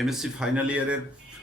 MSc final ইয়ারের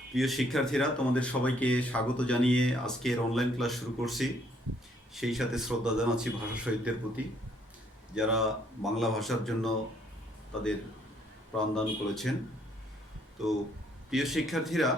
প্রিয় শিক্ষার্থীরা, তোমাদের সবাইকে স্বাগত জানিয়ে আজকের অনলাইন ক্লাস শুরু করছি। সেই সাথে শ্রদ্ধা জানাচ্ছি ভাষা শহীদদের প্রতি, যারা বাংলা ভাষার জন্য তাদের প্রাণদান করেছেন। তো প্রিয় শিক্ষার্থীরা,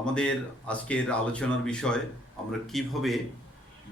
আমাদের আজকের আলোচনার বিষয় আমরা কিভাবে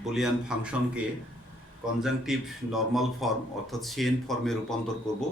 বুলিয়ান ফাংশনকে কনজাংটিভ নর্মাল ফর্ম অর্থাৎ সিএন ফর্মে রূপান্তর করব,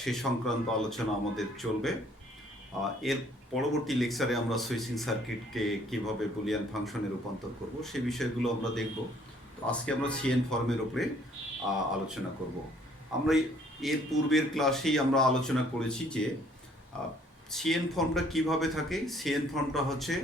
সে সংক্রান্ত আলোচনা আমাদের চলবে। এর পরবর্তী লেকচারে আমরা সুইচিং সার্কিটকে কিভাবে বুলিয়ান ফাংশনে রূপান্তর করব সে বিষয়গুলো আমরা দেখব। তো আজকে আমরা সিএন ফর্মের উপরে আলোচনা করব। আমরা এর পূর্বের ক্লাসেই আমরা আলোচনা করেছি যে সিএন ফর্মটা কিভাবে থাকে। সিএন ফর্মটা হচ্ছে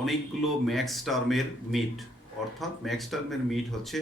অনেকগুলো ম্যাক্স টার্মের মিট, অর্থাৎ ম্যাক্স টার্মের মিট হচ্ছে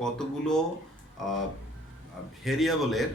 কতগুলো ভেরিয়েবলের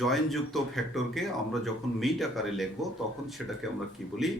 জয়েনযুক্ত ফ্যাক্টরকে আমরা যখন মিট আকারে লিখব তখন সেটাকে আমরা কি বলি,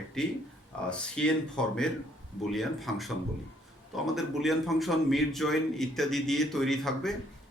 একটি সিএন ফর্মের বুলিয়ান ফাংশন বলি। তো আমাদের বুলিয়ান ফাংশন মিট, জয়েন ইত্যাদি দিয়ে তৈরি থাকবে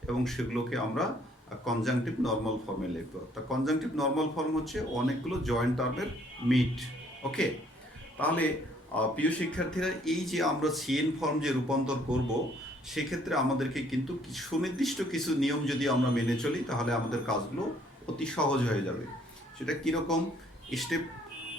এবং সেগুলোকে আমরা কনজাংটিভ নর্মাল ফর্মে লিখব। তা কনজাংটিভ নর্মাল ফর্ম হচ্ছে অনেকগুলো জয়েন্ট টার্মের মিট। ওকে, তাহলে প্রিয় শিক্ষার্থীরা, এই যে আমরা সিএন ফর্ম যে রূপান্তর করব সেক্ষেত্রে আমাদেরকে কিন্তু সুনির্দিষ্ট কিছু নিয়ম যদি আমরা মেনে চলি তাহলে আমাদের কাজগুলো অতি সহজ হয়ে যাবে। সেটা কীরকম স্টেপ,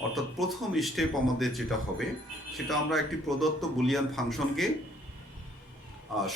অর্থাৎ প্রথম স্টেপ আমাদের যেটা হবে সেটা আমরা একটি প্রদত্ত বুলিয়ান ফাংশনকে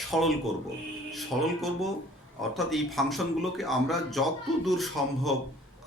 সরল করব, অর্থাৎ এই ফাংশনগুলোকে আমরা যত দূর সম্ভব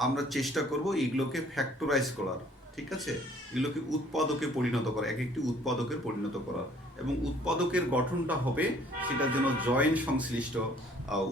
আমরা চেষ্টা করব এগুলোকে ফ্যাক্টরাইজ করার, ঠিক আছে, এগুলোকে উৎপাদকে পরিণত করা, এক একটি উৎপাদকে পরিণত করার, এবং উৎপাদকের গঠনটা হবে সেটা যেন জয়েন সংশ্লিষ্ট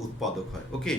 উৎপাদক হয়। ওকে,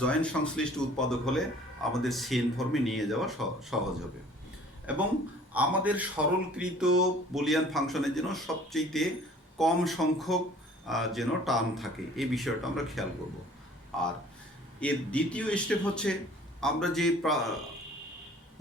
জয়েন সংশ্লিষ্ট উৎপাদক হলে আমাদের সিএন ফর্মে নিয়ে যাওয়া সহজ হবে। এবং আমাদের সরলকৃত বুলিয়ান ফাংশনের জন্য সবচেয়ে কম সংখ্যক যেন টার্ম থাকে, এই বিষয়টা আমরা খেয়াল করব। আর এর দ্বিতীয় স্টেপ হচ্ছে আমরা যে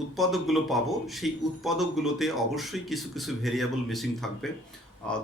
উৎপাদকগুলো পাবো সেই উৎপাদকগুলোতে অবশ্যই কিছু কিছু ভেরিয়েবল মিসিং থাকবে।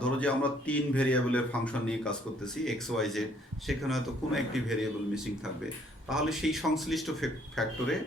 ধরো যে আমরা 3 ভেরিয়েবলের ফাংশন নিয়ে কাজ করতেছি এক্স ওয়াই জেড, সেখানে হয়তো কোনো একটি ভেরিয়েবল মিসিং থাকবে, তাহলে সেই সংশ্লিষ্ট ফ্যাক্টরে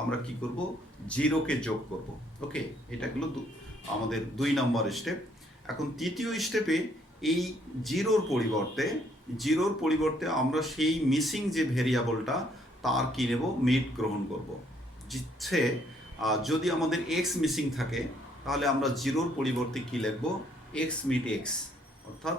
আমরা কি করব, জিরোকে যোগ করব। ওকে, এটা হলো আমাদের 2 নম্বর স্টেপ। এখন তৃতীয় স্টেপে এই জিরোর পরিবর্তে আমরা সেই মিসিং যে ভেরিয়েবলটা তার কি নেব, মিট গ্রহণ করব। জিতছে যদি আমাদের এক্স মিসিং থাকে তাহলে আমরা জিরোর পরিবর্তে কি লিখব, এক্স মিট এক্স, অর্থাৎ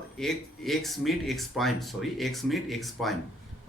X meet X prime.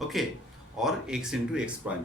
Okay, or X into X prime.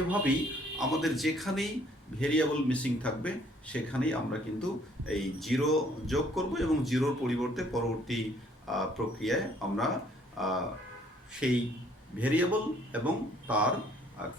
এভাবেই আমাদের যেখানেই ভেরিয়েবল মিসিং থাকবে সেখানেই আমরা কিন্তু এই জিরো যোগ করব এবং জিরোর পরিবর্তে পরবর্তী প্রক্রিয়ায় আমরা সেই ভেরিয়েবল এবং তার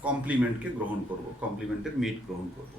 কমপ্লিমেন্টকে গ্রহণ করব, কমপ্লিমেন্টের মিট গ্রহণ করব।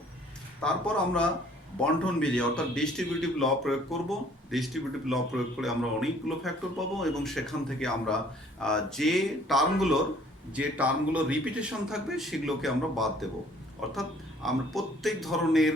তারপর আমরা বন্টন বিধি অর্থাৎ ডিস্ট্রিবিউটিভ ল প্রয়োগ করব। ডিস্ট্রিবিউটিভ ল প্রয়োগ করে আমরা অনেকগুলো ফ্যাক্টর পাবো এবং সেখান থেকে আমরা যে টার্মগুলোর রিপিটেশন থাকবে সেগুলোকে আমরা বাদ দেব, অর্থাৎ আমরা প্রত্যেক ধরনের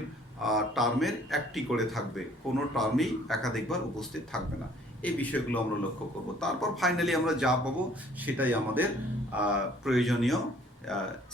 টার্মের একটি করে থাকবে, কোনো টার্মই একাধিকবার উপস্থিত থাকবে না। এই বিষয়গুলো আমরা লক্ষ্য করব। তারপর ফাইনালি আমরা যা পাবো সেটাই আমাদের প্রয়োজনীয়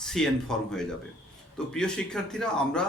সিএন ফর্ম হয়ে যাবে। তো প্রিয় শিক্ষার্থীরা, আমরা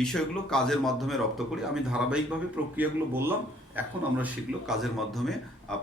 বিষয়গুলো কাজের মাধ্যমে রপ্ত করি। আমি ধারাবাহিকভাবে প্রক্রিয়াগুলো বললাম, এখন আমরা সেগুলো কাজের মাধ্যমে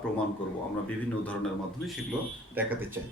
প্রমাণ করব। আমরা বিভিন্ন উদাহরণের মাধ্যমে সেগুলো দেখাতে চাই।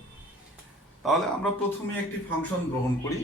তাহলে আমরা প্রথমে একটি ফাংশন গ্রহণ করি।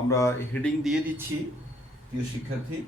আমরা হেডিং দিয়ে দিচ্ছি, প্রিয় শিক্ষার্থী,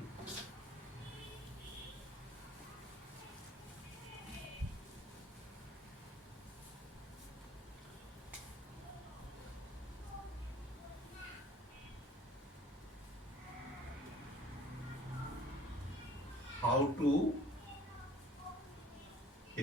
how to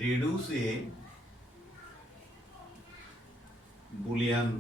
reduce a Boolean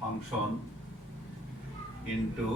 function into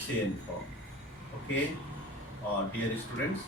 CN form. Okay dear students,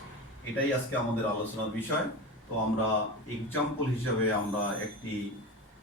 এটাই আজকে আমাদের আলোচনার বিষয়। তো আমরা এক্সাম্পল হিসাবে আমরা একটি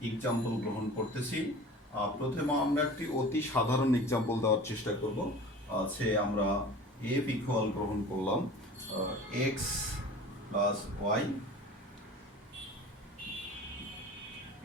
এক্সাম্পল গ্রহণ করতেছি। প্রথমে আমরা একটি অতি সাধারণ এক্সাম্পল দেওয়ার চেষ্টা করব। সে আমরা এফ ইকুয়াল গ্রহণ করলাম X plus Y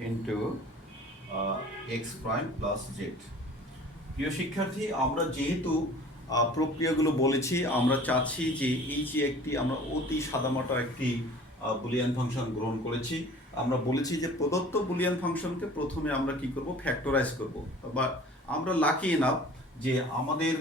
into X prime plus Z. প্রিয় শিক্ষার্থী, আমরা যেহেতু প্রক্রিয়াগুলো বলেছি, আমরা চাচ্ছি যে এই যে একটি আমরা অতি সাদামাটা একটি বুলিয়ান ফাংশন গ্রহণ করেছি। আমরা বলেছি যে প্রদত্ত বুলিয়ান ফাংশনকে প্রথমে আমরা কি করব, ফ্যাক্টরাইজ করব। বা আমরা লাকি এনাফ যে আমাদের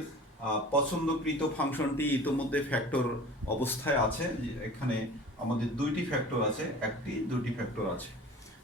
পছন্দকৃত ফাংশনটি ইতোমধ্যে ফ্যাক্টর অবস্থায় আছে। এখানে আমাদের দুইটি ফ্যাক্টর আছে, দুইটি ফ্যাক্টর আছে।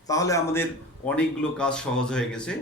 তাহলে আমাদের অনেকগুলো কাজ সহজ হয়ে গেছে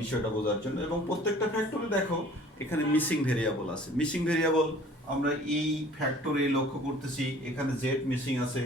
বিষয়টা বোঝার জন্য। এবং প্রত্যেকটা ফ্যাক্টরে দেখো এখানে মিসিং ভেরিয়েবল আছে। মিসিং ভেরিয়েবল আমরা এই ফ্যাক্টরে লক্ষ্য করতেছি, এখানে জেড মিসিং আছে,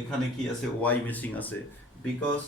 এখানে কি আছে, ওয়াই মিসিং আছে। বিকজ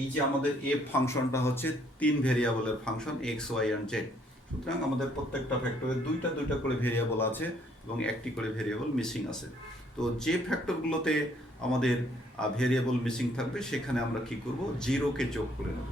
এই যে আমাদের এফ ফাংশনটা হচ্ছে 3 ভেরিয়েবলের ফাংশন, এক্স ওয়াই অ্যান্ড জেড। সুতরাং আমাদের প্রত্যেকটা ফ্যাক্টরে দুইটা করে ভেরিয়েবল আছে এবং একটি করে ভেরিয়েবল মিসিং আছে। তো যে ফ্যাক্টরগুলোতে আমাদের ভেরিয়েবল মিসিং থাকবে সেখানে আমরা কি করব, জিরোকে যোগ করে নেব,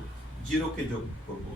জিরোকে যোগ করব।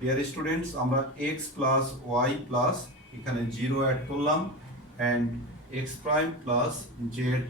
ডিয়ার স্টুডেন্টস, আমরা এক্স প্লাস ওয়াই প্লাস এখানে জিরো অ্যাড করলাম, and X prime plus Z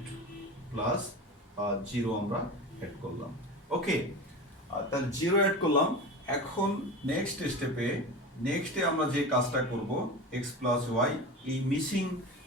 plus zero আমরা অ্যাড করলাম। ওকে, তাহলে জিরো অ্যাড করলাম। এখন নেক্সটে আমরা যে কাজটা করব, এক্স প্লাস ওয়াই, এই মিসিং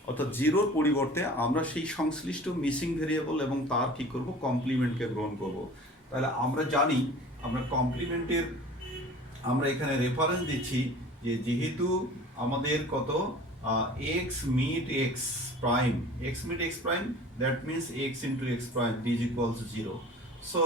অর্থাৎ জিরোর পরিবর্তে আমরা সেই সংশ্লিষ্ট মিসিং ভেরিয়েবল এবং তার কি করব, কমপ্লিমেন্টকে গ্রহণ করব। তাহলে আমরা জানি আমরা কমপ্লিমেন্টের আমরা এখানে রেফারেন্স দিচ্ছি যে যেহেতু আমাদের কত X meet X prime, that means X into X prime is equals 0। So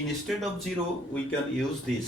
instead of 0 we can use this,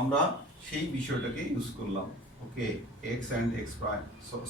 আমরা সেই বিষয়টাকে ইউজ করলাম। Okay, X and X prime,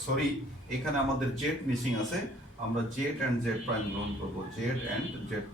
sorry এখানে আমাদের জেড মিসিং আছে, আমরা জেড অ্যান্ড জেড প্রাইম গ্রহণ করব, জেড অ্যান্ড জেড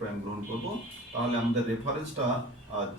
প্রাইম গ্রহণ করব। তাহলে আমাদের রেফারেন্সটা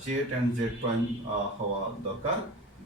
জেড অ্যান্ড জেড প্রাইম হওয়া দরকার,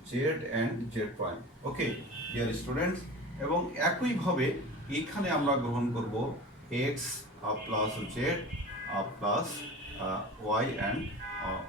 Z and Z prime. Okay dear students, এবং একইভাবে এখানে আমরা গ্রহণ করব X plus Z plus Y and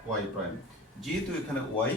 Y prime, যেহেতু এখানে ওয়াই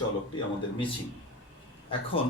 চলকটি আমাদের মিসিং। এখন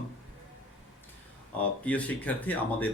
প্রিয় শিক্ষার্থী, আমাদের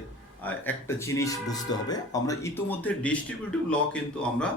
একটা জিনিস বুঝতে হবে, আমরা ইতিমধ্যে ডিস্ট্রিবিউটিভ ল কিন্তু আমরা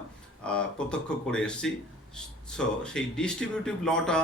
প্রত্যক্ষ করে এসেছি। সো সেই ডিস্ট্রিবিউটিভ লটা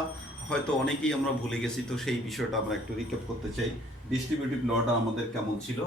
হয়তো অনেকেই আমরা ভুলে গেছি, তো সেই বিষয়টা আমরা একটু রিক্যাপ করতে চাই। ডিস্ট্রিবিউটিভ লটা আমাদের কেমন ছিল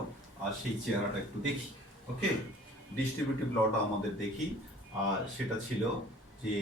আর সেই চেহারাটা একটু দেখি। ওকে, ডিস্ট্রিবিউটিভ লটা আমাদের দেখি, সেটা ছিল যে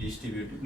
ডিস্ট্রিবিউটিভ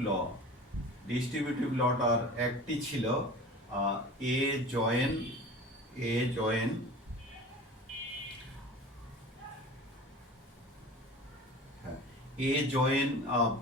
লটার একটি ছিল A join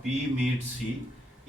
B meet C,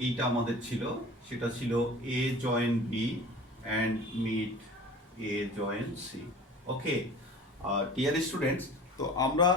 এইটা আমাদের ছিল, সেটা ছিল A join B and meet A join C. Okay dear students, তো আমরা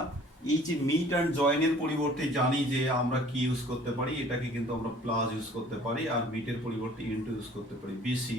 এই যে মিট অ্যান্ড জয়েনের পরিবর্তে জানি যে আমরা কি ইউজ করতে পারি, এটাকে কিন্তু আমরা প্লাস ইউজ করতে পারি, আর মিটের পরিবর্তে ইনটু ইউজ করতে পারি, বিসি।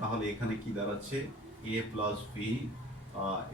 তাহলে এখানে কি দাঁড়াচ্ছে, এ প্লাস বি,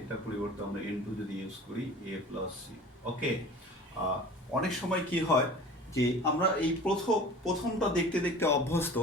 এটার পরিবর্তে আমরা ইনটু যদি ইউজ করি এ প্লাস সি। ওকে, অনেক সময় কি হয় যে আমরা এই প্রথমটা দেখতে দেখতে অভ্যস্ত,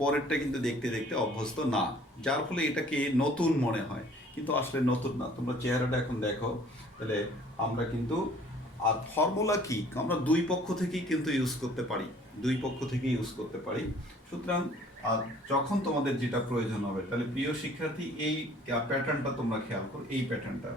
পরেরটা কিন্তু দেখতে দেখতে অভ্যস্ত না, যার ফলে এটাকে নতুন মনে হয়, কিন্তু আসলে নতুন না। তোমরা চেহারাটা এখন দেখো, তাহলে আমরা কিন্তু আর ফর্মুলা কি, আমরা দুই পক্ষ থেকেই কিন্তু ইউজ করতে পারি, সুতরাং যখন তোমাদের যেটা প্রয়োজন হবে। তাহলে প্রিয় শিক্ষার্থী, এই প্যাটার্নটা তোমরা খেয়াল করো, এই প্যাটার্নটা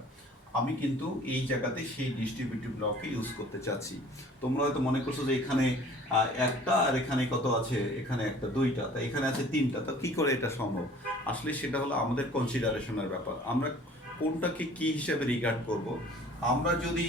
আমি কিন্তু এই জায়গাতে সেই ডিস্ট্রিবিউটিভ লকে ইউজ করতে চাচ্ছি। তোমরা হয়তো মনে করছো যে এখানে একটা আর এখানে কত আছে, এখানে একটা দুইটা, তাই এখানে আছে তিনটা, তা কি করে এটা সম্ভব? আসলে সেটা হলো আমাদের কনসিডারেশনের ব্যাপার, আমরা কোনটাকে কি হিসাবে রিগার্ড করব। আমরা যদি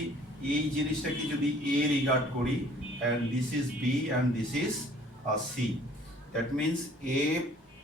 এই জিনিসটাকে যদি এ রিগার্ড করি, and this is B and this is C, that means A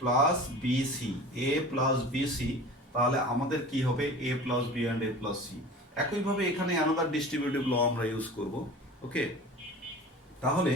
plus B C, তাহলে আমাদের কি হবে, A plus B and A plus C. একইভাবে এখানে অ্যানাদার ডিস্ট্রিবিউটিভ ল আমরা ইউজ করব। ওকে, তাহলে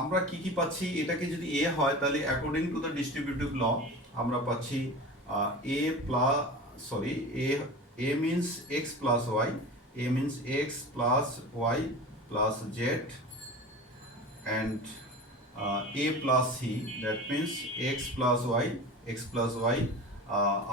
আমরা কি পাচ্ছি, এটাকে যদি এ হয় তাহলে according to the distributive law আমরা পাচ্ছি A means X plus Y plus Z and a plus c, that means x plus y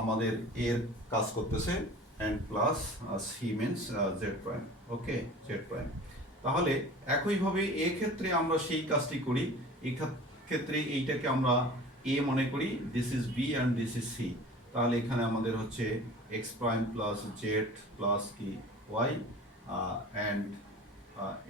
আমাদের এর কাজ করতেছে, and plus C means Z prime. Okay, Z prime. তাহলে একইভাবে ক্ষেত্রে আমরা সেই কাজটি করি। এই ক্ষেত্রে এইটাকে আমরা এ মনে করি, this is B and this is C. তাহলে এখানে আমাদের হচ্ছে X prime plus Z plus কি Y and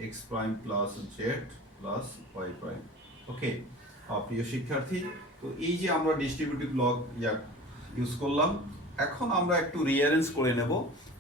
X prime plus Z plus Y prime. Okay, প্রিয় শিক্ষার্থী, তো এই যে আমরা ডিস্ট্রিবিউটিভ লগ ইউজ করলাম, এখন আমরা একটু রিঅ্যারেঞ্জ করে নেব।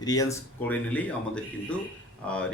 রিঅ্যারেঞ্জ করে নিলেই আমাদের কিন্তু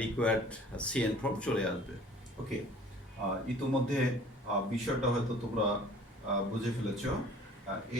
রিকোয়ার্ড সিএন ফর্ম চলে আসবে। ওকে, ইতিমধ্যে বিষয়টা হয়তো তোমরা বুঝে ফেলেছ।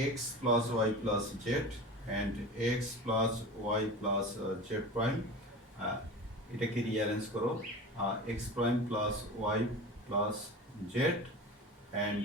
X plus Y plus Z and X plus Y plus Z prime, এটাকে রিঅ্যারেঞ্জ করো। X prime plus Y plus Z and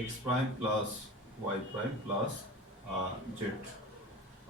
X prime plus Y prime plus Z.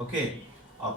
Okay,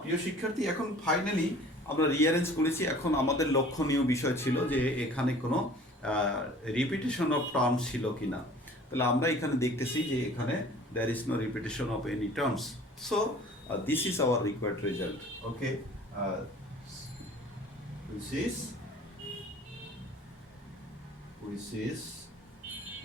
প্রিয় শিক্ষার্থী, এখন ফাইনালি আমরা রিঅ্যারেঞ্জ করেছি। এখন আমাদের লক্ষণীয় বিষয় ছিল যে এখানে কোনো রিপিটেশন অফ টার্মস ছিল কিনা। তাহলে আমরা এখানে দেখতেছি যে এখানে there is no repetition of any terms. So this is our required result. Okay, which is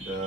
the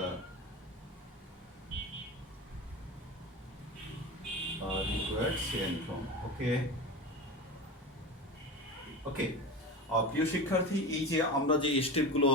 required CN form. Okay. Okay, প্রিয় শিক্ষার্থী, এই যে আমরা যে স্টেপগুলো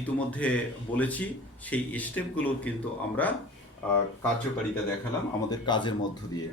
ইতিমধ্যে বলেছি, সেই স্টেপগুলো কিন্তু আমরা কার্যকারিতা দেখালাম আমাদের কাজের মধ্য দিয়ে।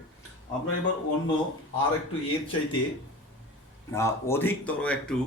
আমরা এবার অন্য আর একটু এর চাইতে অধিকতর একটু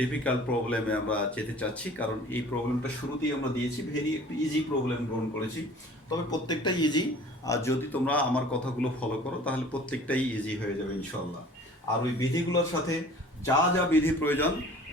ডিফিকাল্ট প্রবলেমে আমরা যেতে চাচ্ছি, কারণ এই প্রবলেমটা শুরুতেই আমরা দিয়েছি, ভেরি একটু ইজি প্রবলেম গ্রহণ করেছি। তবে প্রত্যেকটাই ইজি, আর যদি তোমরা আমার কথাগুলো ফলো করো তাহলে প্রত্যেকটাই ইজি হয়ে যাবে ইনশাল্লাহ। আর ওই বিধিগুলোর সাথে যা যা বিধি প্রয়োজন,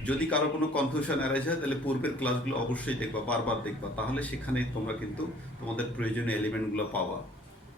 যদি কারো কোনো কনফিউশন অ্যারাইজ হয় তাহলে পূর্বের ক্লাসগুলো অবশ্যই দেখবা, বারবার দেখবা, তাহলে সেখানে তোমরা কিন্তু তোমাদের প্রয়োজনীয় এলিমেন্টগুলো পাবা।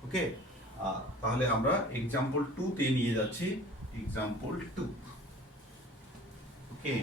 ওকে, তাহলে আমরা এক্সাম্পল 2-তে নিয়ে যাচ্ছি। এক্সাম্পল 2। ওকে,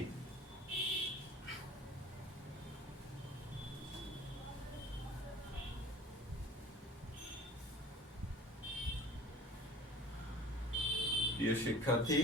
প্রিয় শিক্ষার্থী,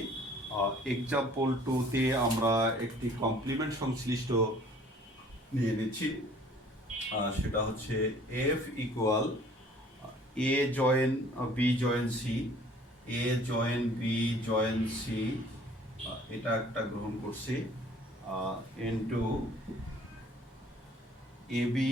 এক্সাম্পল 2-তে আমরা একটি কমপ্লিমেন্ট সংশ্লিষ্ট নিয়ে নিচ্ছি। সেটা হচ্ছে F equal A join B join C, A join B join C, এটা একটা গ্রহণ করছি, into A B,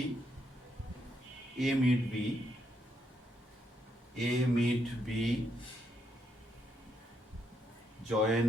A mid B, A mid B join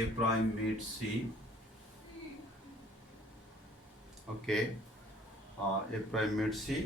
A prime mid C. Okay, A prime mid C,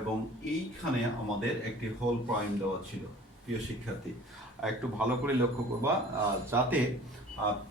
এবং এইখানে আমাদের একটি whole prime দেওয়া ছিল। প্রিয় শিক্ষার্থী, একটু ভালো করে লক্ষ্য করবা যাতে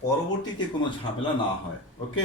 পরবর্তীতে কোনো ঝামেলা না হয়। ওকে,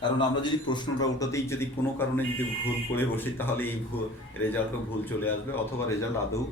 কারণ আমরা যদি প্রশ্নটা উঠাতেই যদি কোনো কারণে যদি ভুল করে বসি তাহলে এই রেজাল্টও ভুল চলে আসবে, অথবা রেজাল্ট আদৌ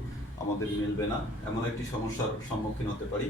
আমাদের মিলবে না, এমন একটি সমস্যার সম্মুখীন হতে পারি।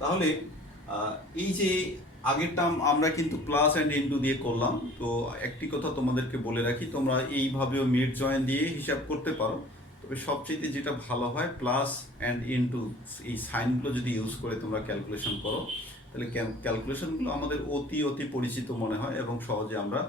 তাহলে এই যে আগেরটা আমরা কিন্তু প্লাস অ্যান্ড ইনটু দিয়ে করলাম, তো একটি কথা তোমাদেরকে বলে রাখি, তোমরা এইভাবেও মিড জয়েন দিয়ে হিসাব করতে পারো, তবে সবচেয়ে যেটা ভালো হয় প্লাস অ্যান্ড ইনটু এই সাইনগুলো যদি ইউজ করে তোমরা ক্যালকুলেশন করো, তাহলে ক্যালকুলেশনগুলো আমাদের অতি পরিচিত মনে হয় এবং সহজে আমরা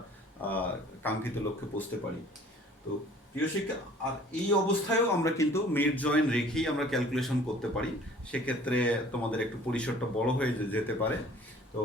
কাঙ্ক্ষিত লক্ষ্যে পৌঁছতে পারি। তো প্রিয় শিক্ষা, আর এই অবস্থায়ও আমরা কিন্তু মিড জয়েন রেখেই আমরা ক্যালকুলেশন করতে পারি, সেক্ষেত্রে তোমাদের একটু পরিসরটা বড় হয়ে যেতে পারে। তো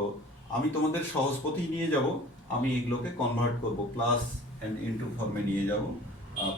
আমি তোমাদের সহজ পথেই নিয়ে যাব, আমি এগুলোকে কনভার্ট করব, প্লাস অ্যান্ড ইনটু ফর্মে নিয়ে যাব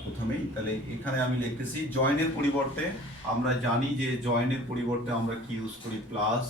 প্রথমেই। তাহলে এখানে আমি লিখতেছি জয়েনের পরিবর্তে, আমরা জানি যে জয়েনের পরিবর্তে আমরা কি ইউজ করি, প্লাস,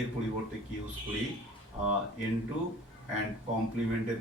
এর পরিবর্তে কি ইউজ করি ইনটু, অ্যান্ড কমপ্লিমেন্টের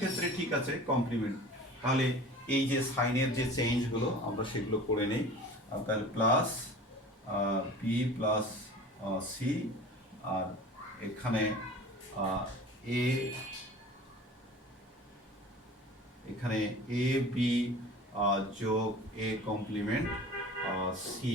ক্ষেত্রে ঠিক আছে কমপ্লিমেন্ট। তাহলে এই যে সাইনের যে চেঞ্জগুলো আমরা সেগুলো করে নেই। তাহলে প্লাস বি প্লাস সি, আর এখানে এ, এখানে এ বি যোগ এ কমপ্লিমেন্ট সি,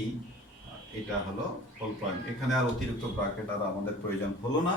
এটা হলো হোল প্রাইম। এখানে আর অতিরিক্ত ব্র্যাকেট আর আমাদের প্রয়োজন হলো না,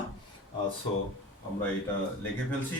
সো আমরা এটা লিখে ফেলছি।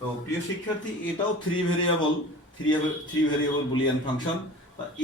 তো প্রিয় শিক্ষার্থী, এটাও থ্রি ভেরিয়েবল বুলিয়ান ফাংশন।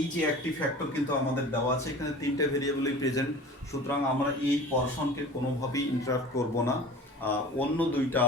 এই যে একটি ফ্যাক্টর কিন্তু আমাদের দেওয়া আছে, এখানে তিনটা ভেরিয়েবলই প্রেজেন্ট, সুতরাং আমরা এই পর্শনকে কোনোভাবেই ইন্টারাপ্ট করব না। অন্য দুইটা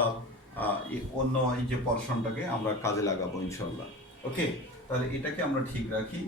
অন্য এই যে পর্শনটাকে আমরা কাজে লাগাবো ইনশাল্লাহ। ওকে, তাহলে এটাকে আমরা ঠিক রাখি,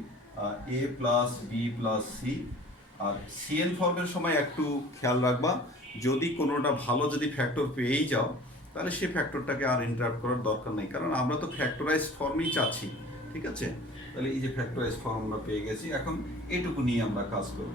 এ প্লাস বি প্লাস সি। আর সিএন ফর্মের সময় একটু খেয়াল রাখবা, যদি কোনোটা ভালো যদি ফ্যাক্টর পেয়েই যাও, তাহলে সেই ফ্যাক্টরটাকে আর ইন্টারাপ্ট করার দরকার নেই, কারণ আমরা তো ফ্যাক্টরাইজ ফর্মেই চাচ্ছি। ঠিক আছে, তাহলে এই যে ফ্যাক্টরাইজ ফর্ম আমরা পেয়ে গেছি, এখন এটুকু নিয়ে আমরা কাজ করব।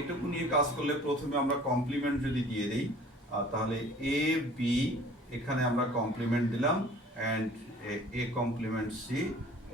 এটুকু নিয়ে কাজ করলে প্রথমে আমরা কমপ্লিমেন্ট যদি দিয়ে দিই, তাহলে এ বি এখানে আমরা কমপ্লিমেন্ট দিলাম, অ্যান্ড এ কমপ্লিমেন্ট সি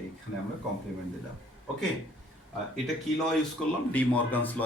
এইখানে আমরা কমপ্লিমেন্ট দিলাম। ওকে, এটা কি ল ইউজ করলাম? ডি মর্গানস ল।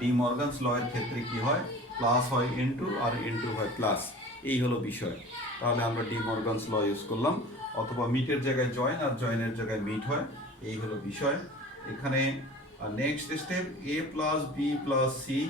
ডি মর্গানস ল এর ক্ষেত্রে কি হয়, প্লাস হয় ইনটু আর ইনটু হয় প্লাস, এই হলো বিষয়। তাহলে আমরা ডি মর্গানস ল ইউজ করলাম, অথবা মিটের জায়গায় জয়েন আর জয়েনের জায়গায় মিট হয়, এই হলো বিষয়। এখানে নেক্সট স্টেপ এ প্লাস বি প্লাস সি,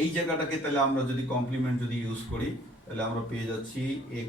এই জায়গাটাকে তাহলে আমরা যদি কমপ্লিমেন্ট যদি ইউজ করি, তাহলে আমরা পেয়ে যাচ্ছি এ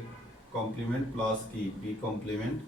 কমপ্লিমেন্ট প্লাস কি বি কমপ্লিমেন্ট,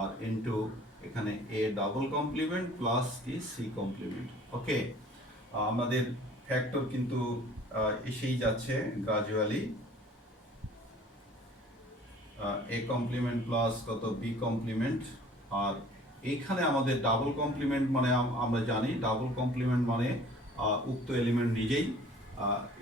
আর ইনটু এখানে এ ডাবল কমপ্লিমেন্ট প্লাস কি সি কমপ্লিমেন্ট। ওকে, আমাদের ফ্যাক্টর কিন্তু এসেই যাচ্ছে গ্রাজুয়ালি, এ কমপ্লিমেন্ট প্লাস কত বি কমপ্লিমেন্ট। আর এইখানে আমাদের ডাবল কমপ্লিমেন্ট মানে আমরা জানি ডাবল কমপ্লিমেন্ট মানে উক্ত এলিমেন্ট নিজেই,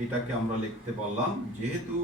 এটাকে আমরা লিখতে পারলাম যেহেতু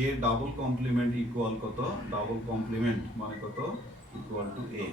এ ডাবল কমপ্লিমেন্ট ইকুয়াল কত, ডাবল কমপ্লিমেন্ট মানে কত ইকুয়াল টু এ।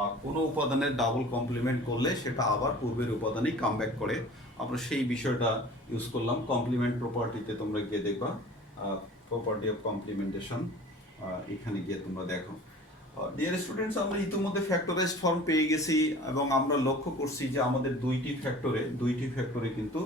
আর কোনো উপাদানের ডাবল কমপ্লিমেন্ট করলে সেটা আবার পূর্বের উপাদানেই কামব্যাক করে, আমরা সেই বিষয়টা ইউজ করলাম। কমপ্লিমেন্ট প্রপার্টিতে তোমরা গিয়ে দেখবা, প্রপার্টি অফ কমপ্লিমেন্টেশন, এখানে গিয়ে তোমরা দেখো। ডিয়ার স্টুডেন্টস, আমরা ইতিমধ্যে ফ্যাক্টরাইজ ফর্ম পেয়ে গেছি, এবং আমরা লক্ষ্য করছি যে আমাদের দুইটি ফ্যাক্টরে কিন্তু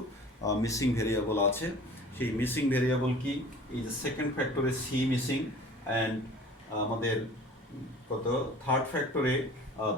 মিসিং ভেরিয়েবল আছে। সেই মিসিং ভেরিয়েবল কি, এই যে সেকেন্ড ফ্যাক্টরে সি মিসিং, অ্যান্ড আমাদের কত থার্ড ফ্যাক্টরে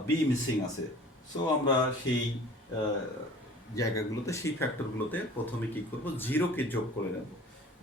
বি মিসিং আছে। সো আমরা সেই জায়গাগুলোতে, সেই ফ্যাক্টরগুলোতে প্রথমে কি করব, জিরোকে যোগ করে নেব।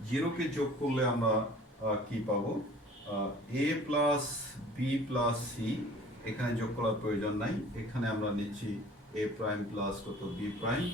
জিরোকে যোগ করলে আমরা কি পাবো, A plus B plus C, এখানে যোগ করার প্রয়োজন নাই, এখানে আমরা নিচ্ছি এ প্রাইম প্লাস কত B prime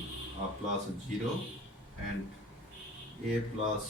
plus zero, and A plus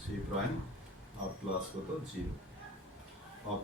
C prime plus কত জিরো।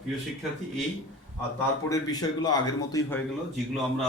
প্রিয় শিক্ষার্থী, এই আর তারপরের বিষয়গুলো আগের মতোই হয়ে গেল, যেগুলো আমরা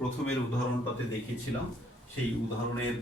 প্রথমের উদাহরণটাতে দেখিয়েছিলাম, সেই উদাহরণের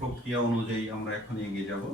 প্রক্রিয়া অনুযায়ী আমরা এখন এগিয়ে যাব।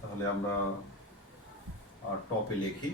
তাহলে আমরা টপে লিখি,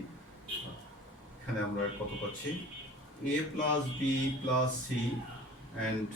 এখানে আমরা কত পাচ্ছি, A plus B plus C and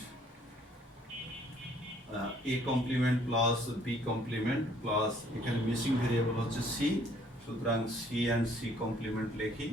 A complement plus B complement plus এখানে মিসিং ভেরিয়েবল হচ্ছে সি, সুতরাং সি অ্যান্ড সি কমপ্লিমেন্ট লিখি,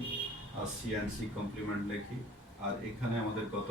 আর সি অ্যান্ড সি কমপ্লিমেন্ট লিখি। আর এখানে আমাদের কত,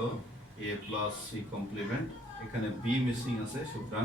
এ প্লাস সি কমপ্লিমেন্ট, এখানে বি মিসিং আছে, সুতরাং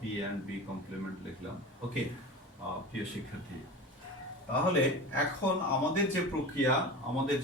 বি অ্যান্ড বি কমপ্লিমেন্ট লিখলাম। ওকে প্রিয় শিক্ষার্থী, তাহলে এখন আমাদের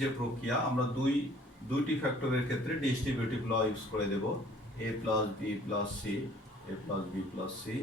যে প্রক্রিয়া আমরা দুইটি ফ্যাক্টরের ক্ষেত্রে ডিস্ট্রিবিউটিভ ল ইউজ করে দেব, A plus B plus C, A plus B plus C.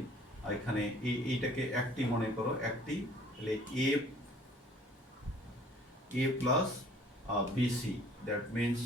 আর এখানে এইটাকে একটি মনে করো, একটি, তাহলে A plus B C, that means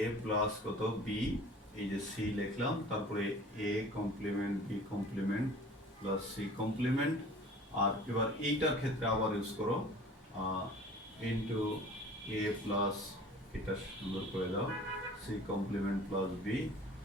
A plus কত বি, এই যে সি লিখলাম, তারপরে A complement B complement plus C complement. আর এবার এইটার ক্ষেত্রে আবার ইউজ করো ইন্টু এ প্লাস, এটা সুন্দর করে দাও, C complement plus B,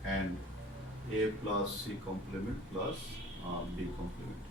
and A plus C complement plus B complement.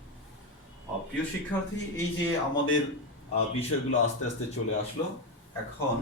প্রিয় শিক্ষার্থী, এই যে আমাদের বিষয়গুলো আস্তে আস্তে চলে আসলো, এখন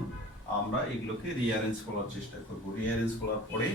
আমরা এগুলোকে রিঅ্যারেঞ্জ করার চেষ্টা করব। রিঅ্যারেঞ্জ করার পরে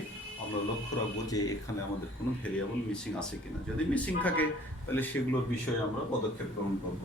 আমরা লক্ষ্য রাখবো যে এখানে আমাদের কোনো ভেরিয়েবল মিসিং আছে কিনা, যদি মিসিং থাকে তাহলে সেগুলোর বিষয়ে আমরা পদক্ষেপ গ্রহণ করব।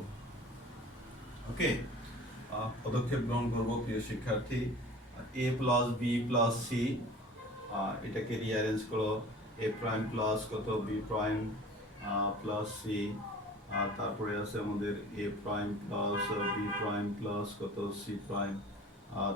ওকে, পদক্ষেপ গ্রহণ করব প্রিয় শিক্ষার্থী। A plus B plus C, এটাকে রিঅ্যারেঞ্জ করো, এ প্রাইম প্লাস কত বি প্রাইম প্লাস সি, তারপরে আছে আমাদের A prime plus B prime plus কত সি প্রাইম,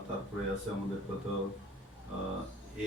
তারপরে আছে আমাদের কত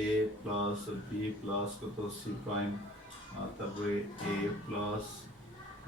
এ প্লাস বি প্লাস কত সি প্রাইম, তারপরে A plus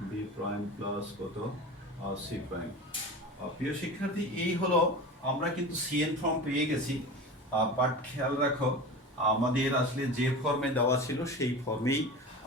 B prime plus কত সি প্রাইম। প্রিয় শিক্ষার্থী, এই হলো, আমরা কিন্তু সিএন ফর্ম পেয়ে গেছি, বাট খেয়াল রাখো, আমাদের আসলে যে ফর্মে দেওয়া ছিল সেই ফর্মেই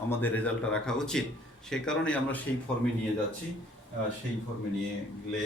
আমাদের রেজাল্টটা রাখা উচিত। সে কারণে আমরা সেই ফর্মে নিয়ে যাচ্ছি। সেই ফর্মে নিয়ে গেলে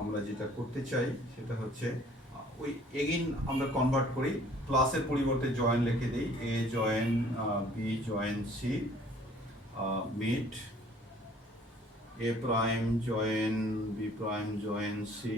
আমরা যেটা করতে চাই সেটা হচ্ছে ওই এগেইন আমরা কনভার্ট করি, প্লাসের পরিবর্তে জয়েন লিখে দিই, A join B join C meet A prime join B prime join C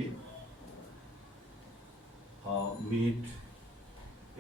meet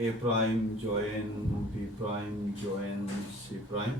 a prime join b prime join c prime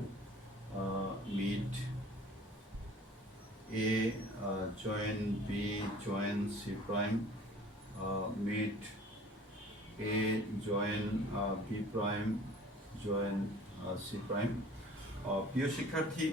meet a join b join c prime meet a join b prime join c prime. প্রিয় শিক্ষার্থী,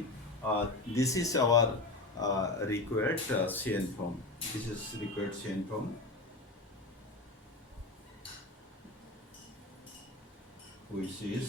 this is our required CN form. This is required CN form. Which is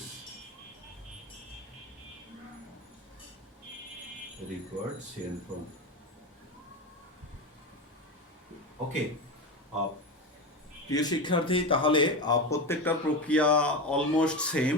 required CN form. ওকে, প্রিয় শিক্ষার্থী, তাহলে প্রত্যেকটা প্রক্রিয়া almost same.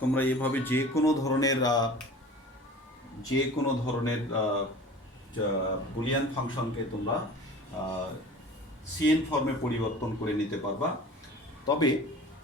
তোমরা এভাবে যে কোনো ধরনের বুলিয়ান ফাংশনকে তোমরা সিএন ফর্মে পরিবর্তন করে নিতে পারবা। তবে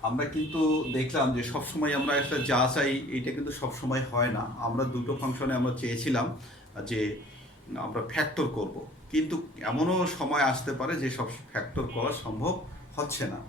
আমরা কিন্তু দেখলাম যে সবসময় আমরা একটা যা চাই এইটা কিন্তু সবসময় হয় না। আমরা দুটো ফাংশনে আমরা চেয়েছিলাম যে আমরা ফ্যাক্টর করব, কিন্তু এমনও সময় আসতে পারে যে সব ফ্যাক্টর করা সম্ভব হচ্ছে না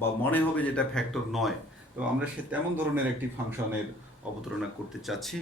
বা মনে হবে যেটা ফ্যাক্টর নয়। তো আমরা তেমন ধরনের একটি ফাংশনের অবতারণা করতে চাচ্ছি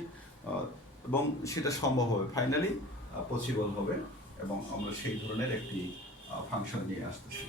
এবং সেটা সম্ভব হবে, ফাইনালি পসিবল হবে, এবং আমরা সেই ধরনের একটি ফাংশন নিয়ে আসতেছি।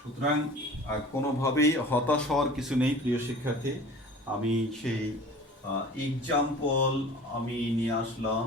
সুতরাং কোনোভাবেই হতাশ হওয়ার কিছু নেই প্রিয় শিক্ষার্থী। আমি সেই এক্সাম্পল আমি নিয়ে আসলাম,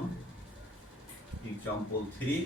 এক্সাম্পল 3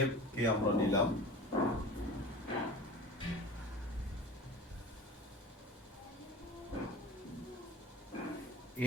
এফ কে আমরা নিলাম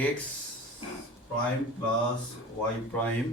X prime plus Y prime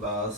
plus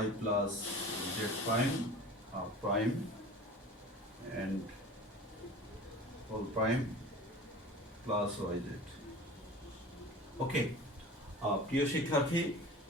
y plus z prime prime and whole prime plus yz. ওকে, প্রিয় শিক্ষার্থী,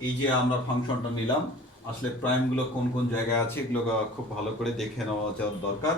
এই যে আমরা ফাংশনটা নিলাম, আসলে প্রাইমগুলো কোন কোন জায়গায় আছে এগুলো খুব ভালো করে দেখে নেওয়া যাওয়ার দরকার,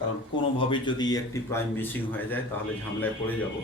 কারণ কোনোভাবে যদি একটি প্রাইম মিসিং হয়ে যায় তাহলে ঝামেলায় পড়ে যাব।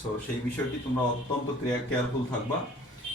সো সেই বিষয়টি তোমরা অত্যন্ত কেয়ারফুল থাকবা।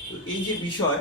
তো এই যে বিষয়,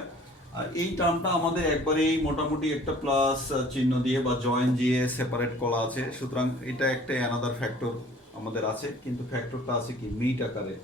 এই টার্মটা আমাদের একবারেই মোটামুটি একটা প্লাস চিহ্ন দিয়ে বা জয়েন দিয়ে সেপারেট করা আছে, সুতরাং এটা একটা অ্যানাদার ফ্যাক্টর আমাদের আছে, কিন্তু ফ্যাক্টরটা আছে কি মিট আকারে,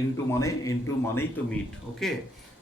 ইনটু মানেই তো মিট। ওকে,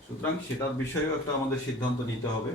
সুতরাং সেটার বিষয়েও একটা আমাদের সিদ্ধান্ত নিতে হবে।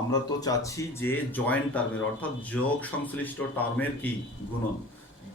আমরা তো চাচ্ছি যে জয়েন্ট টার্মের অর্থাৎ যোগ সংশ্লিষ্ট টার্মের কি গুণন,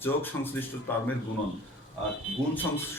যোগ সংশ্লিষ্ট টার্মের গুণন, আর গুণ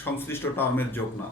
সংশ্লিষ্ট টার্মের যোগ না,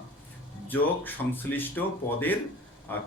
যোগ সংশ্লিষ্ট পদের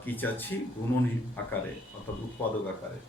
কি চাচ্ছি গুণন আকারে অর্থাৎ উৎপাদক আকারে।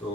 তো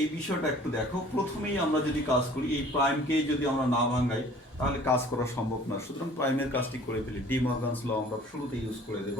এই বিষয়টা একটু দেখো, প্রথমেই আমরা যদি কাজ করি এই প্রাইমকে যদি আমরা না ভাঙাই তাহলে কাজ করা সম্ভব না, সুতরাং প্রাইমের কাজটি করে ফেলি। ডি মর্গানস ল আমরা শুরুতে ইউজ করে দেব।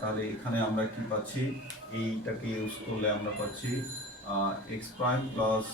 তাহলে এখানে আমরা কি পাচ্ছি, এইটাকে ইউজ করলে আমরা পাচ্ছি X prime plus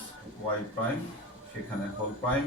Y prime, সেখানে whole prime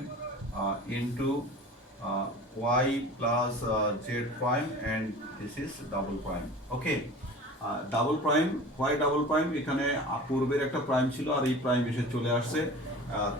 into y plus z prime and this is double prime. Okay, double prime, why double prime, এখানে পূর্বের একটা প্রাইম ছিল আর এই প্রাইম এসে চলে আসছে।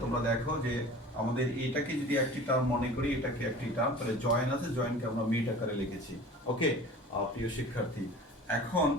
তোমরা দেখো যে আমাদের এটাকে যদি একটি টার্ম মনে করি, এটাকে একটি টার্ম, তাহলে জয়েন আছে, জয়েনকে আমরা মিট আকারে লিখেছি। ওকে, প্রিয় শিক্ষার্থী, এখন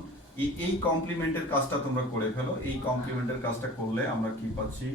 এই কমপ্লিমেন্টের কাজটা তোমরা করে ফেলো। এই কমপ্লিমেন্টের কাজটা করলে আমরা কি পাচ্ছি,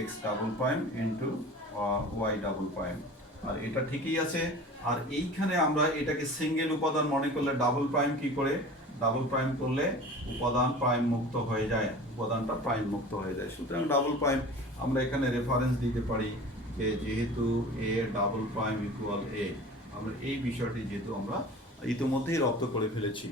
X double prime into Y double prime, আর এটা ঠিকই আছে। আর এইখানে আমরা এটাকে সিঙ্গেল উপাদান মনে করলে ডাবল প্রাইম কি করে, ডাবল প্রাইম করলে উপাদান প্রাইম মুক্ত হয়ে যায়, উপাদানটা প্রাইম মুক্ত হয়ে যায়। সুতরাং ডাবল প্রাইম আমরা এখানে রেফারেন্স দিতে পারি যে যেহেতু এ ডাবল প্রাইম ইকুয়াল এ, আমরা এই বিষয়টি যেহেতু আমরা ইতিমধ্যেই রপ্ত করে ফেলেছি।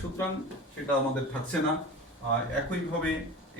সুতরাং সেটা আমাদের থাকছে না। একইভাবে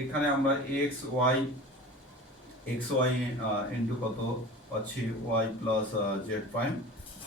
এখানে আমরা এক্স ওয়াই ইন্টু কত পাচ্ছি ওয়াই প্লাস জেড প্রাইম,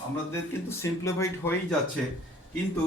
আমাদের কিন্তু সিম্পলিফাইড হয়েই যাচ্ছে, কিন্তু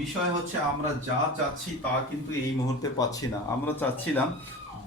বিষয় হচ্ছে আমরা যা চাচ্ছি তা কিন্তু এই মুহূর্তে পাচ্ছি না। আমরা চাচ্ছিলাম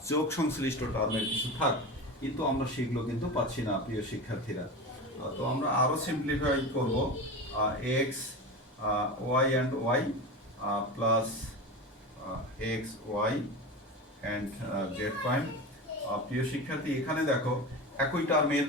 যোগ সংশ্লিষ্ট টার্মের কিছু থাক, কিন্তু আমরা সেগুলো কিন্তু পাচ্ছি না প্রিয় শিক্ষার্থীরা। তো আমরা আরও সিম্পলিফাই করব X Y and Y plus X Y and Z prime. প্রিয় শিক্ষার্থী এখানে দেখো একই টার্মের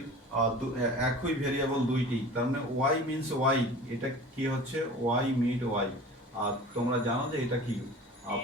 একই ভেরিয়েবল দুইটি, তার মানে ওয়াই মিনস ওয়াই, এটা কি হচ্ছে ওয়াই মিড ওয়াই, আর তোমরা জানো যে এটা কি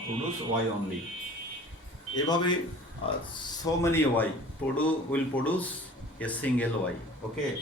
প্রোডিউস ওয়াই অনলি। এভাবে so many y will produce a single y, okay,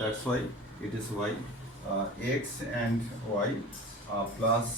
that's why it is y, x and y plus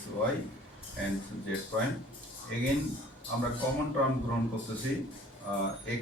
xy and z prime. Again আমরা কমন টার্ম গ্রহণ করতেছি,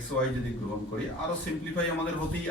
xy যদি গ্রহণ করি আরো সিম্পলিফাই আমাদের হতেই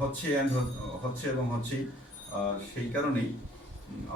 হচ্ছে এন্ড হচ্ছে এবং হচ্ছে, সেই কারণেই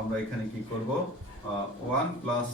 আমরা এখানে কি করব 1 প্লাস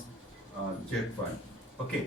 জেড প্রাইম। ওকে,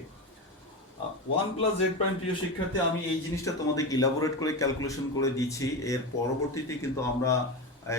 1 প্লাস জেড প্রাইম। প্রিয় শিক্ষার্থী আমি এই জিনিসটা তোমাদের ইলাবোরেট করে ক্যালকুলেশন করে দিচ্ছি, এর পরবর্তীতে কিন্তু আমরা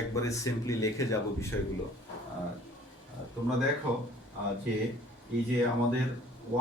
একবারে সিম্পলি লিখে যাব বিষয়গুলো। তোমরা দেখো যে এই যে আমাদের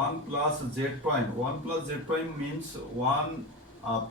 1 plus Z prime, 1 plus Z prime means 1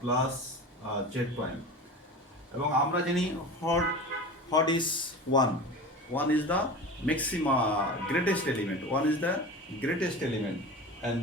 plus Z prime, এবং আমরা জানি what is 1 is the maximum greatest element, 1 is the greatest element, and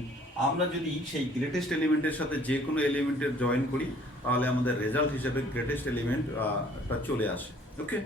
আমরা যদি সেই গ্রেটেস্ট এলিমেন্টের সাথে যে কোনো এলিমেন্টের জয়েন করি তাহলে আমাদের রেজাল্ট হিসেবে গ্রেটেস্ট এলিমেন্টটা চলে আসে। ওকে,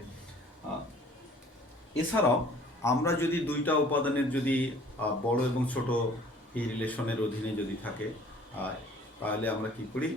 এছাড়াও আমরা যদি দুইটা উপাদানের যদি বড় এবং ছোট এই রিলেশনের অধীনে যদি থাকে তাহলে আমরা কি করি,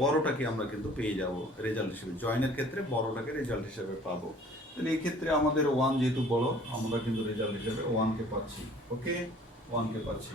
বড়টাকে আমরা কিন্তু পেয়ে যাব রেজাল্ট হিসেবে, জয়েনের ক্ষেত্রে বড়টাকে রেজাল্ট হিসেবে পাবো। তাহলে এই ক্ষেত্রে আমাদের 1 যেহেতু বড়, আমরা কিন্তু রেজাল্ট হিসেবে 1কে পাচ্ছি। ওকে, 1কে পাচ্ছি,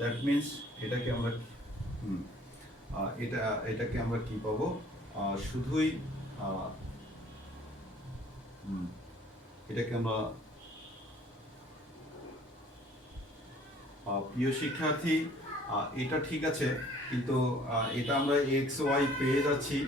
দ্যাট মিনস এটাকে আমরা এটাকে আমরা কি পাবো, শুধুই এটাকে আমরা প্রিয় শিক্ষার্থী এটা ঠিক আছে, কিন্তু এটা আমরা এক্স ওয়াই পেয়ে যাচ্ছি,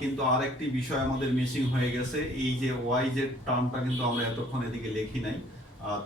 কিন্তু আরেকটি বিষয় আমাদের মিসিং হয়ে গেছে, এই যে ওয়াই জেড টার্মটা কিন্তু আমরা এতক্ষণ এদিকে লিখি নাই,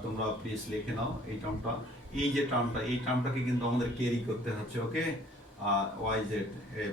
তোমরা প্লিজ লিখে নাও এই টার্মটা, এই যে টার্মটা, এই টার্মটাকে কিন্তু আমাদের ক্যারি করতে হচ্ছে। ওকে, ওয়াই জেড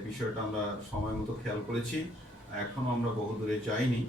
বিষয়টা আমরা সময় মতো খেয়াল করেছি, এখনো আমরা বহুদূরে যাইনি,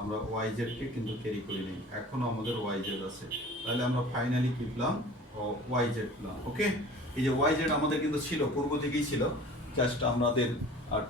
আমরা ওয়াই জেডকে কিন্তু ক্যারি করিনি, এখনো আমাদের ওয়াই জেড আছে, তাহলে আমরা ফাইনালি কি পেলাম, ওয়াই জেড পেলাম। ওকে, এই যে ওয়াই জেড আমাদের কিন্তু ছিল, পূর্ব থেকেই ছিল, জাস্ট আমাদের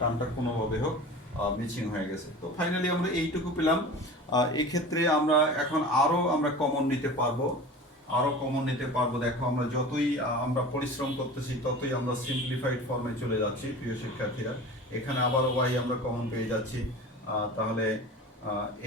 টার্মটা কোনোভাবে হোক মিসিং হয়ে গেছে। তো ফাইনালি আমরা এইটুকু পেলাম। এক্ষেত্রে আমরা এখন আমরা কমন নিতে পারবো, দেখো আমরা যতই আমরা পরিশ্রম করতেছি ততই আমরা সিম্পলিফাইড ফর্মে চলে যাচ্ছি প্রিয় শিক্ষার্থীরা। এখানে আবার ওয়াই আমরা কমন পেয়ে যাচ্ছি, তাহলে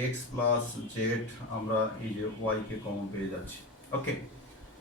এক্স প্লাস জেড আমরা এই যে ওয়াইকে কমন পেয়ে যাচ্ছি। ওকে,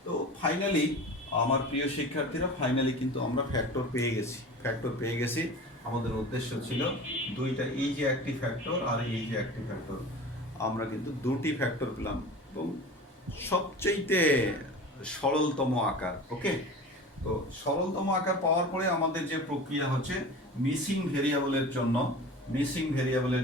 তো ফাইনালি আমার প্রিয় শিক্ষার্থীরা ফাইনালি কিন্তু আমরা ফ্যাক্টর পেয়ে গেছি। আমাদের উদ্দেশ্য ছিল দুইটা, এই যে একটি ফ্যাক্টর আর এই যে একটি ফ্যাক্টর, আমরা কিন্তু দুটি ফ্যাক্টর পেলাম এবং সবচেয়ে সরলতম আকার। ওকে, তো সরলতম আকার পাওয়ার পরে আমাদের যে প্রক্রিয়া হচ্ছে মিসিং ভেরিয়েবলের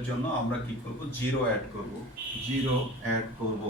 জন্য আমরা কি করব, জিরো অ্যাড করব।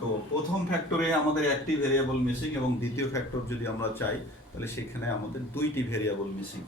তো প্রথম ফ্যাক্টরে আমাদের একটি ভেরিয়েবল মিসিং এবং দ্বিতীয় ফ্যাক্টর যদি আমরা চাই তাহলে সেখানে আমাদের দুইটি ভেরিয়েবল মিসিং,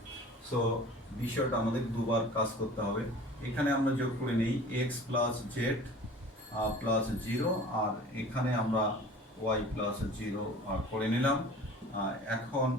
সো বিষয়টা আমাদের দুবার কাজ করতে হবে। এখানে আমরা যোগ করে নেই এক্স প্লাস জেড প্লাস 0, আর এখানে আমরা ওয়াই প্লাস 0 করে নিলাম। এখন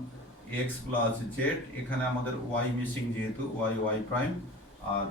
এক্স প্লাস জেড, এখানে আমাদের ওয়াই মিসিং যেহেতু ওয়াই প্রাইম, আর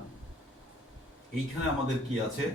এইখানে আমাদের কি আছে,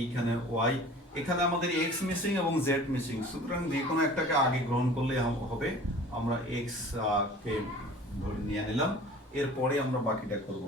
এইখানে ওয়াই, এখানে আমাদের এক্স মিসিং এবং জেড মিসিং, সুতরাং যে কোনো একটাকে আগে গ্রহণ করলে হবে, আমরা এক্স কে ধরে নিয়ে নিলাম, এরপরে আমরা বাকিটা করব।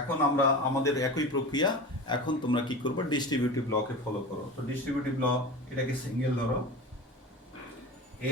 এখন আমরা আমাদের একই প্রক্রিয়া, এখন তোমরা কি করবে, ডিস্ট্রিবিউটিভ লকে ফলো করো। তো ডিস্ট্রিবিউটিভ ল, এটাকে সিঙ্গেল ধরো,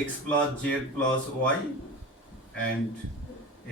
X plus Z plus Y and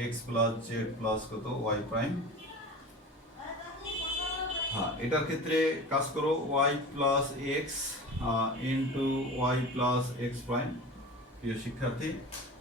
X plus Z plus কত ওয়াই প্রাইম, হ্যাঁ, এটার ক্ষেত্রে কাজ করো Y plus X into Y plus X prime. প্রিয় শিক্ষার্থী,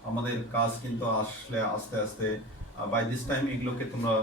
আমাদের কাজ কিন্তু আসলে আস্তে আস্তে বাই দিস টাইম এগুলোকে তোমরা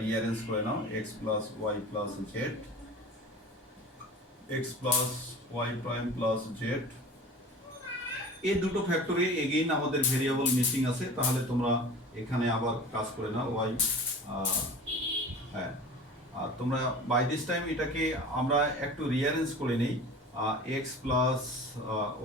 রিঅ্যারেঞ্জ করে নাও। X plus Y plus Z, X plus Y prime plus Z. এই দুটো ফ্যাক্টরে এগেইন আমাদের ভেরিয়েবল মিসিং আছে, তাহলে তোমরা এখানে আবার কাজ করে নাও ওয়াই। হ্যাঁ, আর তোমরা বাই দিস টাইম এটাকে আমরা একটু রিঅ্যারেঞ্জ করে নিই। এক্স প্লাস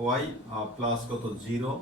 ওয়াই প্লাস কত 0,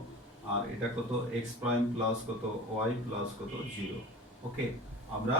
আর এটা কত এক্স প্রাইম প্লাস কত ওয়াই প্লাস কত 0। ওকে, আমরা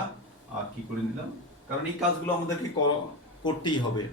কি করে নিলাম, কারণ এই কাজগুলো আমাদেরকে করতেই হবে,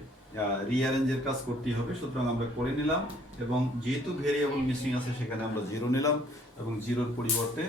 রিঅ্যারেঞ্জের কাজ করতেই হবে, সুতরাং আমরা করে নিলাম। এবং যেহেতু ভেরিয়েবল মিসিং আছে সেখানে আমরা 0 নিলাম এবং 0-র পরিবর্তে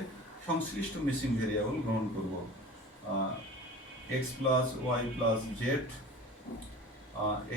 সংশ্লিষ্ট মিসিং ভেরিয়েবল গ্রহণ করব। X plus Y plus Z,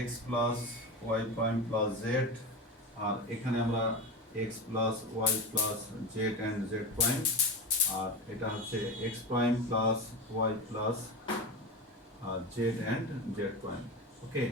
X plus Y prime plus Z, আর এখানে আমরা X plus Y plus Z and Z prime, আর এটা হচ্ছে X prime plus Y plus Z and Z prime. Okay,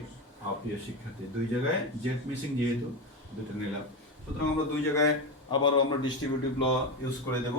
প্রিয় শিক্ষার্থী, দুই জায়গায় জেড মিসিং যেহেতু দুটো নিলাম, সুতরাং আমরা দুই জায়গায় আবারও আমরা ডিস্ট্রিবিউটিভ ল ইউজ করে দেব।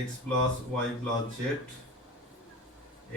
X plus Y plus Z,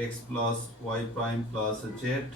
X plus Y prime plus Z,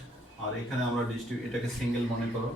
আর এখানে আমরা এটাকে সিঙ্গেল মনে করো,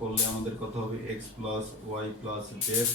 করলে আমাদের কত হবে X plus Y plus Z,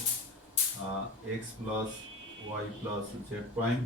X plus Y plus Z prime.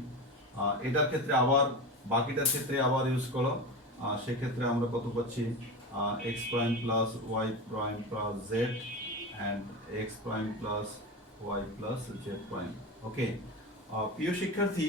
এটার ক্ষেত্রে আবার বাকিটার ক্ষেত্রে আবার ইউজ করো, সেক্ষেত্রে আমরা কত পাচ্ছি X prime plus Y prime plus Z and X prime plus Y plus Z prime. Okay, প্রিয় শিক্ষার্থী,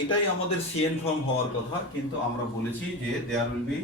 এটাই আমাদের সিএন ফর্ম হওয়ার কথা, কিন্তু আমরা বলেছি যে there will be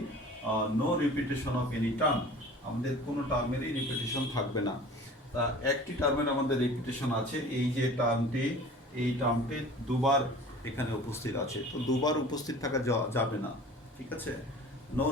no repetition of any term, আমাদের কোনো টার্মেরই রিপিটেশন থাকবে না। তা একটি টার্মের আমাদের রিপিটেশন আছে, এই যে টার্মটি, এই টার্মটি দুবার এখানে উপস্থিত আছে, তো দুবার উপস্থিত থাকা যাবে না, ঠিক আছে। No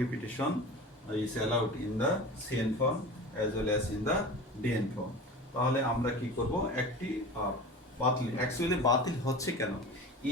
repetition is allowed in the CN form as well as in the DN form. তাহলে আমরা কি করব, একটি বাতিল, অ্যাকচুয়ালি বাতিল হচ্ছে কেন,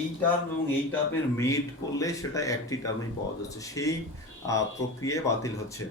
এই টার্ম এবং এই টার্মের মেড করলে সেটা একটি টার্মেই পাওয়া যাচ্ছে, সেই প্রক্রিয়ায় বাতিল হচ্ছে।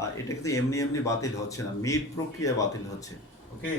আর এটা কিন্তু এমনি এমনি বাতিল হচ্ছে না, মেড প্রক্রিয়ায় বাতিল হচ্ছে। ওকে,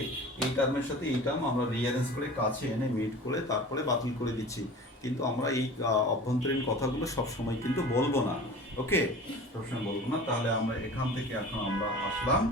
এই টার্মের সাথে এই টার্ম আমরা রিঅ্যারেঞ্জ করে কাছে এনে মেড করে তারপরে বাতিল করে দিচ্ছি, কিন্তু আমরা এই অভ্যন্তরীণ কথাগুলো সবসময় কিন্তু বলবো না। ওকে, সবসময় বলবো না। তাহলে আমরা এখান থেকে এখন আমরা আসলাম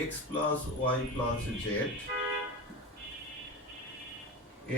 X plus Y plus Z,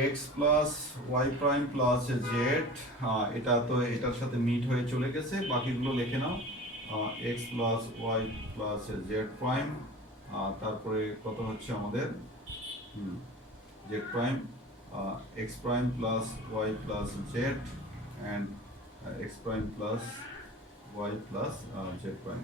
X plus Y prime plus Z, এটা তো এটার সাথে মিট হয়ে চলে গেছে, বাকিগুলো লিখে নাও। X plus Y plus Z prime, তারপরে কত হচ্ছে আমাদের Z prime, X prime plus Y plus Z and X prime plus Y plus Z prime.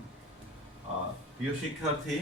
প্রিয় শিক্ষার্থী,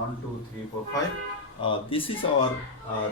1 2 3 4 5, this is our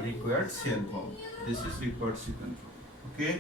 required CN form. This is required CN form. Okay,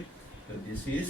so this is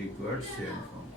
required CN form.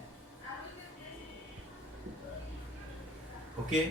ওকে,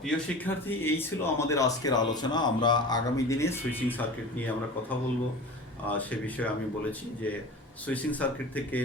প্রিয় শিক্ষার্থী, এই ছিল আমাদের আজকের আলোচনা। আমরা আগামী দিনে সুইচিং সার্কিট নিয়ে আমরা কথা বলবো, সে বিষয়ে আমি বলেছি যে সুইচিং সার্কিট থেকে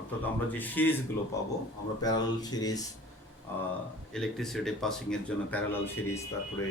অর্থাৎ আমরা যে সিরিজগুলো পাবো, আমরা প্যারালাল সিরিজ, ইলেকট্রিসিটি পাসিংয়ের জন্য প্যারালাল সিরিজ, তারপরে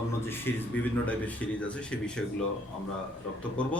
অন্য যে সিরিজ, বিভিন্ন টাইপের সিরিজ আছে, সে বিষয়গুলো আমরা রপ্ত করব।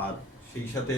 আর সেই সাথে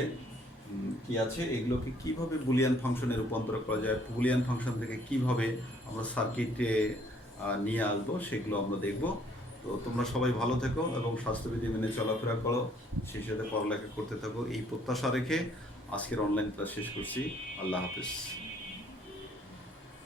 কি আছে, এগুলোকে কিভাবে বুলিয়ান ফাংশনে রূপান্তর করা যায়, বুলিয়ান ফাংশন থেকে কিভাবে আমরা সার্কিটে নিয়ে আসবো, সেগুলো আমরা দেখব। তো তোমরা সবাই ভালো থেকো এবং স্বাস্থ্যবিধি মেনে চলাফেরা করো, সেই সাথে পড়ালেখা করতে থাকো, এই প্রত্যাশা রেখে আজকের অনলাইন ক্লাস শেষ করছি। আল্লাহ হাফিজ।